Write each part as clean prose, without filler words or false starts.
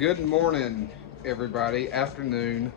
Good morning, everybody. Afternoon,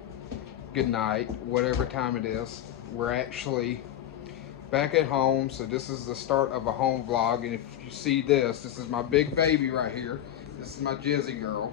good night, whatever time it is. We're actually back at home, so this is the start of a home vlog. And if you see this is my big baby right here. This is my Jizzy girl.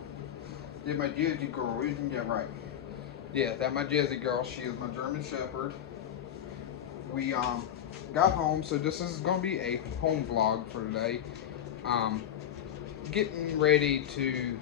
Yeah, my Jizzy girl, isn't that right? Yeah, that's my Jizzy girl. She is my German Shepherd. We got home, so this is gonna be a home vlog for today. Getting ready to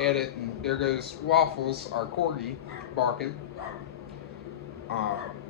edit, and there goes Waffles, our corgi, barking.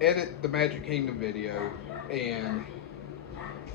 Edit the Magic Kingdom video and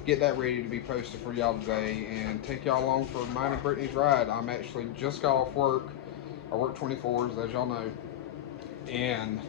get that ready to be posted for y'all today, and take y'all along for mine and Brittany's ride. I'm actually just got off work. I work 24s, as y'all know, and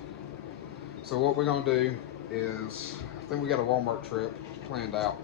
so what we're gonna do is, I think we got a Walmart trip planned out.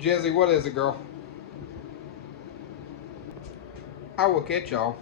Jezzy, what is it, girl? I will catch y'all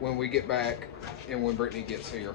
when we get back and when Brittany gets here.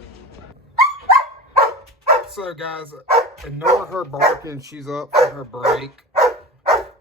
So guys, ignore her barking. She's up for her break.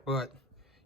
But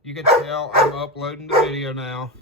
you can tell I'm uploading the video now.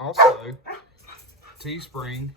Also, Teespring,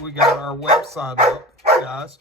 we got our website up, guys.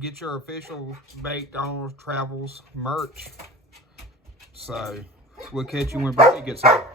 Get your official McDonald's Travels merch. So we'll catch you when Brittany gets here.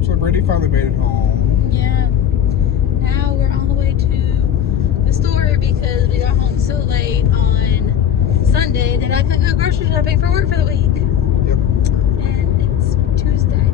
So Brittany finally made it home. Yeah. Now we're on the way to the store because we got home so late on Sunday that I couldn't go grocery shopping for work for the week. Yep. And it's Tuesday.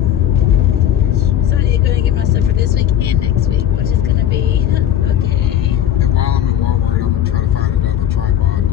So I need to go and get my stuff for this week and next week, which is going to be okay. And while I'm in Walmart, I'm going to try to find another tripod.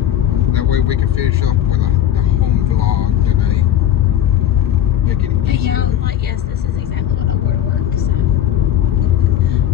That way we can finish up with the home vlog today. Make it easier. And like, yes, this is exactly what I wore to work, so.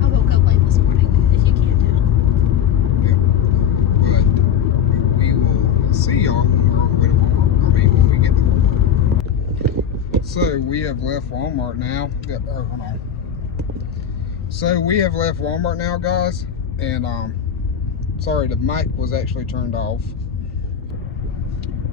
I woke up late this morning, if you can't tell. Yeah. But we will see y'all when we're on the way to Walmart. I mean, when we get there. So we have left Walmart now. Yeah, oh, hold on. So we have left Walmart now, guys. And sorry, the mic was actually turned off.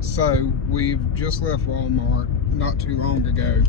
So we've just left Walmart not too long ago,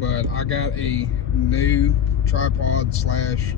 but I got a new tripod slash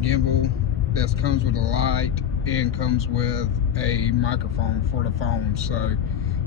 gimbal that comes with a light and comes with a microphone for the phone. So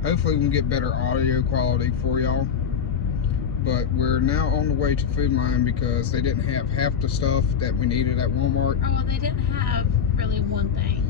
hopefully we can get better audio quality for y'all. But we're now on the way to Food Line because they didn't have half the stuff that we needed at Walmart. Oh, well, they didn't have really one thing,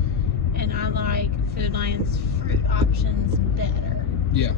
and I like Food Lion's fruit options better. Yeah,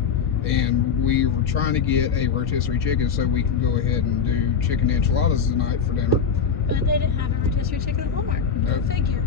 and we were trying to get a rotisserie chicken so we can go ahead and do chicken enchiladas tonight for dinner. But they didn't have a rotisserie chicken at Walmart. Go figure.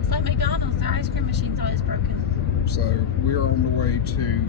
It's like McDonald's, their ice cream machine's always broken. So we're on the way to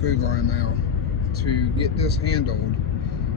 Food Line now to get this handled,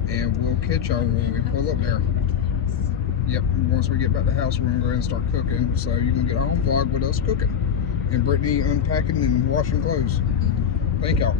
and we'll catch y'all when we pull up there. Yep, once we get back to the house, we're gonna go ahead and start cooking. So you're gonna get a home vlog with us cooking, and Brittany unpacking and washing clothes. Thank y'all.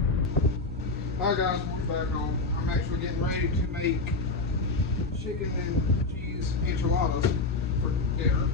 Hi guys, we're back home. I'm actually getting ready to make chicken and cheese enchiladas for dinner,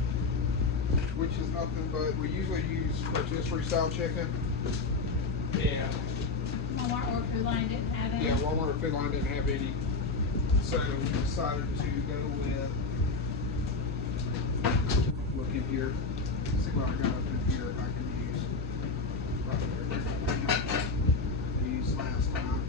which is nothing but, we usually use rotisserie style chicken. And Walmart or Food Lion didn't have it. yeah, Walmart or Food Line didn't have any, so we decided to go with, look in here, see what I got up in here I can use. Right there. I used last time.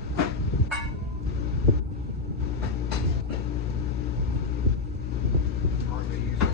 Hardly use a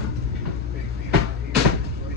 big pan right here, actually.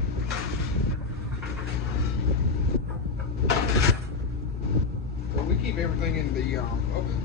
Well, we keep everything in the oven.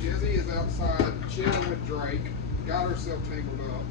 Jizzy is outside chilling with Drake. Got herself tangled up.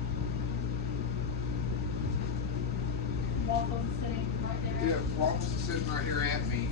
Waffles sitting right there. Yeah, Waffles is sitting right here at me.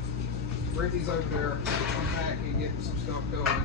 Brittany's over there unpacking, getting some stuff going.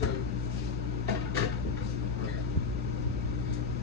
So,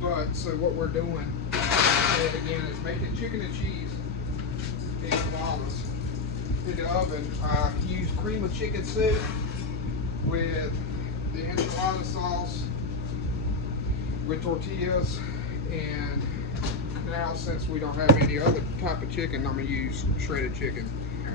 but so what we're doing, again, is making chicken and cheese enchiladas in the oven. I use cream of chicken soup with the enchilada sauce, with tortillas, and now since we don't have any other type of chicken, I'm gonna use shredded chicken.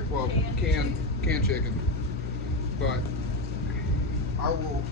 Well, canned chicken. But I will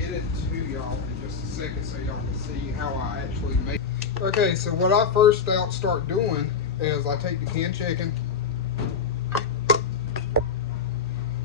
get it to y'all in just a second so y'all can see how I actually make it. Okay, so what I first start doing is I take the canned chicken,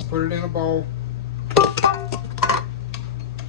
put it in a bowl,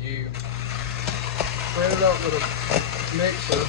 you spread it up with a mixer.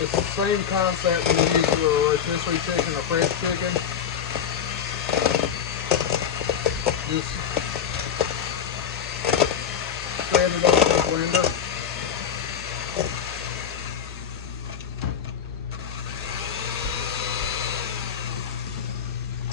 It's the same concept when you use your rotisserie chicken or French chicken. Just spread it up in the blender.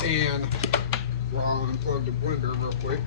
And I'll unplug the blender real quick.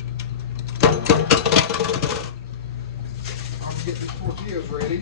I'm getting these tortillas ready.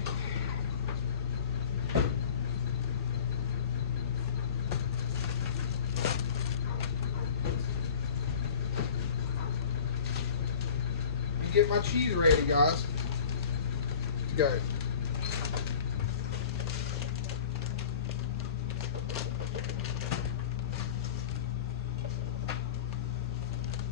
Get my cheese ready, guys. Let's go.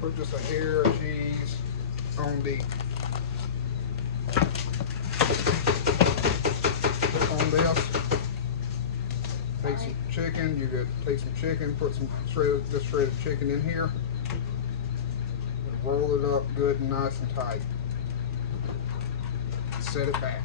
Put just a hair of cheese on this. Take some chicken. You could take some chicken, put some shredded chicken in here. Roll it up good and nice and tight. Set it back.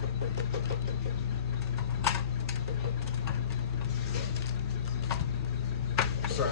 So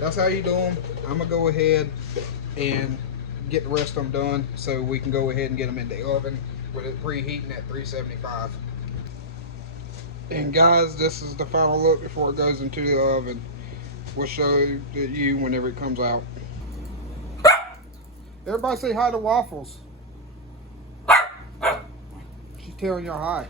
that's how you do them. I'm gonna go ahead and get the rest of them done so we can go ahead and get them in the oven with it preheating at 375. And guys, this is the final look before it goes into the oven. We'll show you whenever it comes out. Everybody say hi to Waffles. She's telling y'all hi.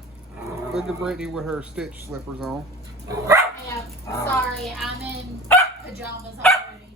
Look at Brittany with her Stitch slippers on. Yeah, sorry, I'm in pajamas already.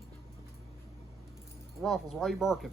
Waffles, why are you barking?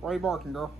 Why are you barking, girl?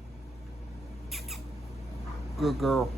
Good girl.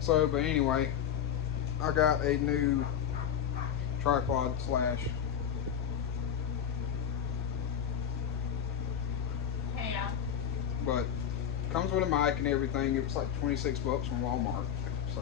So, but anyway, I got a new tripod slash. Yeah. But comes with a mic and everything. It was like 26 bucks from Walmart. So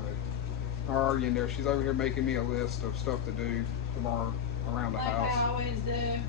I'm already in there. She's over here making me a list of stuff to do tomorrow around the house. Like I always do.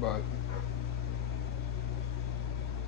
But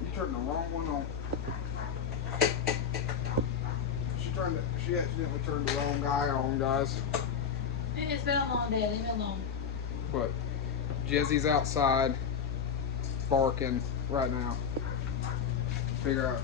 you turned the wrong one on. She accidentally turned the wrong guy on, guys. It's been a long day. Leave me alone. But Jessie's outside barking right now. Figure out.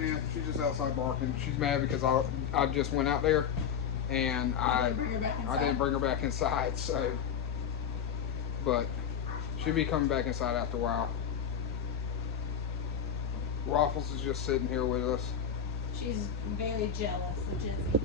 Yeah, she's just outside barking. She's mad because I just went out there and I didn't bring her back inside. So, but she'll be coming back inside after a while. Waffles is just sitting here with us. She's very jealous of Jessie.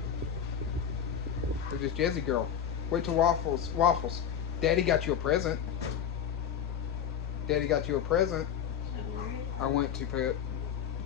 Look at this Jessie girl. Wait till Waffles. Waffles. Daddy got you a present. Daddy got you a present. I went to Petco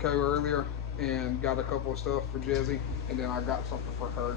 earlier and got a couple of stuff for Jessie, and then I got something for her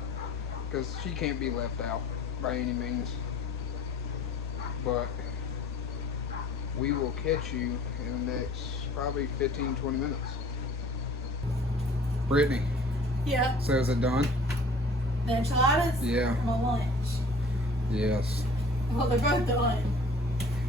because she can't be left out by any means. But we will catch you in the next probably 15-20 minutes. Brittany. Yeah. So is it done? The enchiladas? Yeah. For my lunch. Yes. Well, they're both done.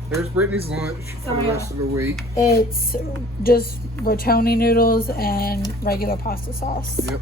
There's Brittany's lunch for the rest of the week. It's just rotoni noodles and regular pasta sauce. Yep.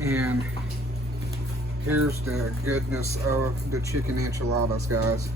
And here's the goodness of the chicken enchiladas, guys.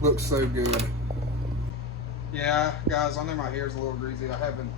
Looks so good. Yeah, guys, I know my hair's a little greasy. I haven't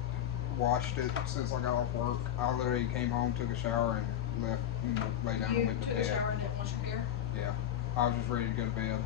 washed it since I got off work. I literally came home, took a shower, and left and lay down and went to bed. You took a shower and didn't wash your hair? Yeah. I was just ready to go to bed.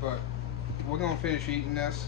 But we're going to finish eating this.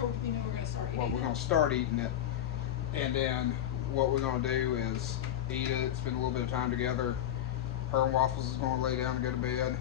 Oh, you know we're going to start eating Well, we're going to start eating it. And then what we're going to do is eat it, spend a little bit of time together. Her and Waffles is going to lay down and go to bed.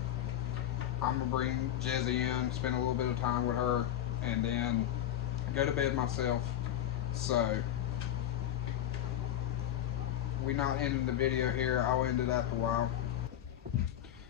I'm going to bring Jessie in, spend a little bit of time with her, and then go to bed myself. So we're not ending the video here. I'll end it after a while.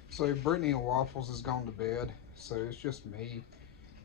So Brittany and Waffles has gone to bed, so it's just me,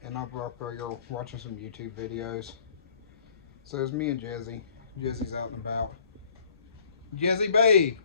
and I'm up here watching some YouTube videos. So it's me and Jezzy. Jezzy's out and about. Jezzy, babe.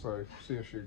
So see if she's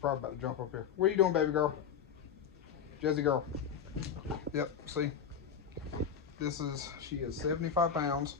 probably about to jump up here. What are you doing, baby girl? Jezzy girl. Yep. See, she is 75 pounds.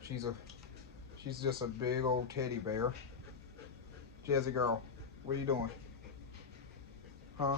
She's just a big old teddy bear. Jezzy girl, what are you doing? Huh?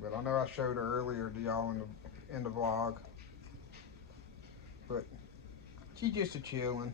But I know I showed her earlier to y'all in the vlog. But she's just a chilling.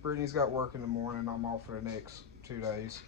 Brittany's got work in the morning. I'm off for the next 2 days.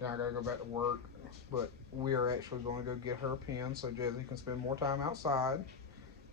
Then I gotta go back to work. But we are actually going to go get her a pen so Jezzy can spend more time outside.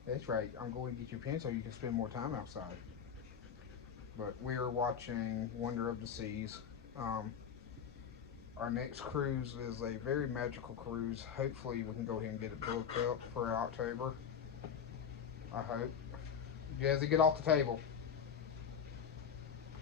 That's right. I'm going to get you a pen so you can spend more time outside. But we are watching Wonder of the Seas. Our next cruise is a very magical cruise. Hopefully we can go ahead and get it booked up for October. I hope. Jezzy, get off the table.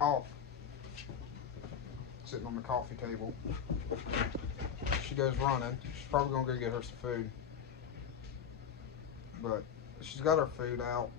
Off. Sitting on the coffee table. She goes running. She's probably gonna go get her some food. But she's got her food out.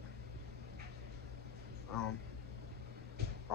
I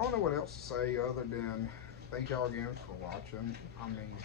don't know what else to say other than thank y'all again for watching. I mean,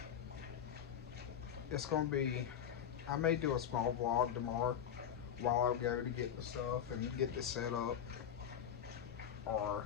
it's gonna be, I may do a small vlog tomorrow while I go to get the stuff and get this set up, or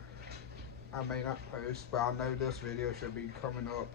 I may not post, but I know this video should be coming up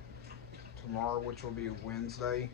tomorrow, which will be Wednesday.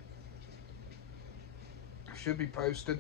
Should be posted.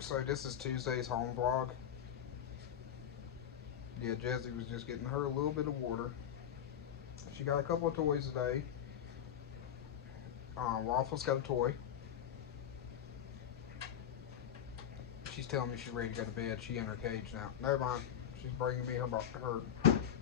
So this is Tuesday's home vlog. Yeah, Jezzy was just getting her a little bit of water. She got a couple of toys today. Waffles got a toy. She's telling me she's ready to go to bed. She in her cage now. Never mind. She's bringing me her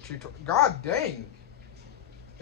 two toys. God dang!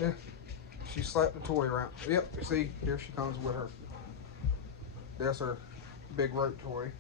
Yeah. She slapped the toy around. Yep, see, here she comes with her. That's her big rope toy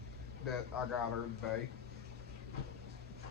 that I got her today.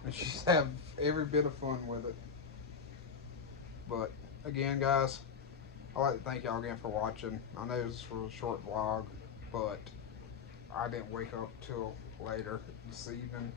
And she's having every bit of fun with it. But again, guys, I'd like to thank y'all again for watching. I know this was a short vlog, but I didn't wake up till later this evening.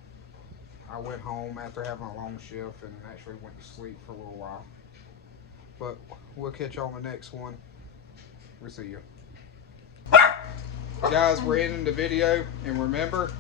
I went home after having a long shift and actually went to sleep for a little while. But we'll catch y'all on the next one. We'll see you. Guys, we're ending the video, and remember,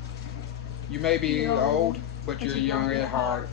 you may be old, but you're young at heart.